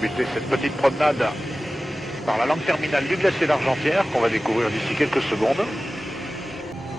débuter cette petite promenade par la langue terminale du glacier d'Argentière qu'on va découvrir d'ici quelques secondes.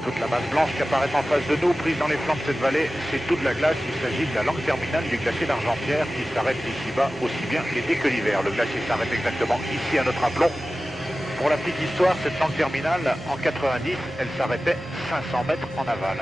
Toute la masse blanche qui apparaît en face de nous, prise dans les flancs de cette vallée, c'est toute la glace. Il s'agit de la langue terminale du glacier d'Argentière qui s'arrête ici-bas aussi bien l'été que l'hiver. Le glacier s'arrête exactement ici à notre aplomb. Pour la petite histoire, cette langue terminale, en 90, elle s'arrêtait 500 mètres en aval.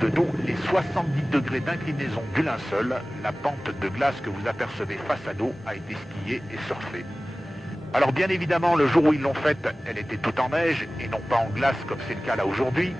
De nous, les 70 degrés d'inclinaison du linceul, la pente de glace que vous apercevez face à nous a été skiée et surfée. Alors bien évidemment, le jour où ils l'ont faite, elle était toute en neige et non pas en glace comme c'est le cas là aujourd'hui.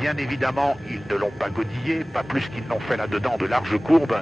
Bien évidemment, ils ne l'ont pas godillée, pas plus qu'ils n'ont fait là-dedans de larges courbes.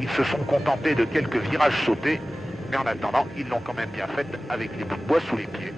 Ils se sont contentés de quelques virages sautés, mais en attendant, ils l'ont quand même bien faite avec les bouts de bois sous les pieds.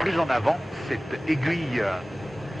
Plus en avant, cette aiguille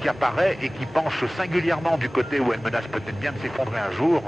qui apparaît et qui penche singulièrement du côté où elle menace peut-être bien de s'effondrer un jour,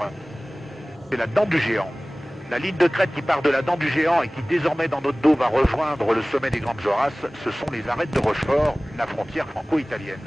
c'est la dent du géant. La ligne de crête qui part de la dent du géant et qui désormais dans notre dos va rejoindre le sommet des Grandes Jorasses, ce sont les arêtes de Rochefort, la frontière franco-italienne.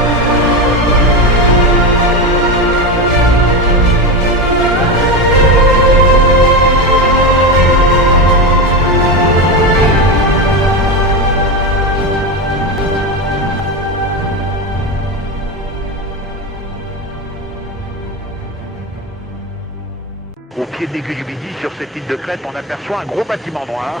Au pied de l'aiguille du Midi, sur cette île de crête, on aperçoit un gros bâtiment noir.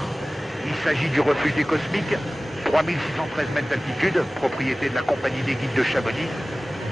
Il s'agit du refuge des Cosmiques, 3613 mètres d'altitude, propriété de la compagnie des guides de Chamonix.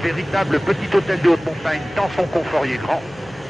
Véritable petit hôtel de haute montagne, tant son confort y est grand.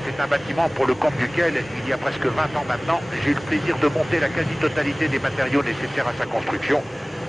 C'est un bâtiment pour le compte duquel, il y a presque 20 ans maintenant, j'ai eu le plaisir de monter la quasi-totalité des matériaux nécessaires à sa construction,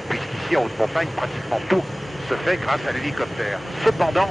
puisqu'ici en haute montagne, pratiquement tout se fait grâce à l'hélicoptère. Cependant,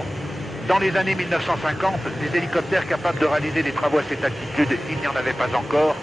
dans les années 1950, des hélicoptères capables de réaliser des travaux à cette altitude, il n'y en avait pas encore.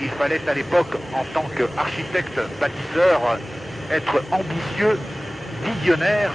Il fallait à l'époque, en tant qu'architecte bâtisseur, être ambitieux, visionnaire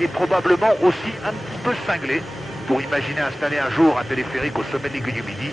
et probablement aussi un petit peu cinglé pour imaginer installer un jour un téléphérique au sommet de l'aiguille du Midi.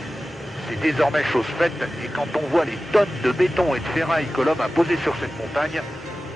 C'est désormais chose faite, et quand on voit les tonnes de béton et de ferraille que l'homme a posées sur cette montagne,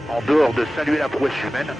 en dehors de saluer la prouesse humaine,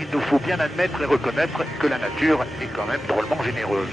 il nous faut bien admettre et reconnaître que la nature est quand même drôlement généreuse.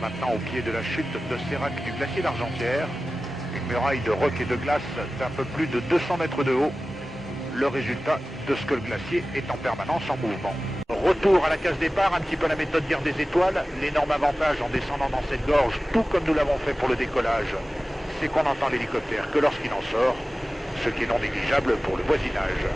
Maintenant au pied de la chute de Sérac du glacier d'Argentière, une muraille de roc et de glace d'un peu plus de 200 mètres de haut, le résultat de ce que le glacier est en permanence en mouvement. Retour à la case départ, un petit peu la méthode guerre des étoiles. L'énorme avantage en descendant dans cette gorge, tout comme nous l'avons fait pour le décollage, c'est qu'on entend l'hélicoptère que lorsqu'il en sort, ce qui est non négligeable pour le voisinage.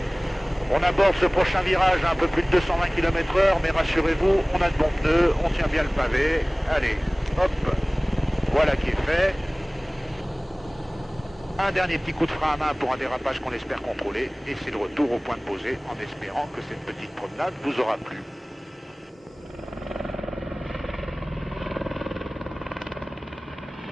On aborde ce prochain virage à un peu plus de 220 km/h, mais rassurez-vous, on a de bons pneus, on tient bien le pavé. Allez, hop, voilà qui est fait. Un dernier petit coup de frein à main pour un dérapage qu'on espère contrôler, et c'est le retour au point de posée en espérant que cette petite promenade vous aura plu.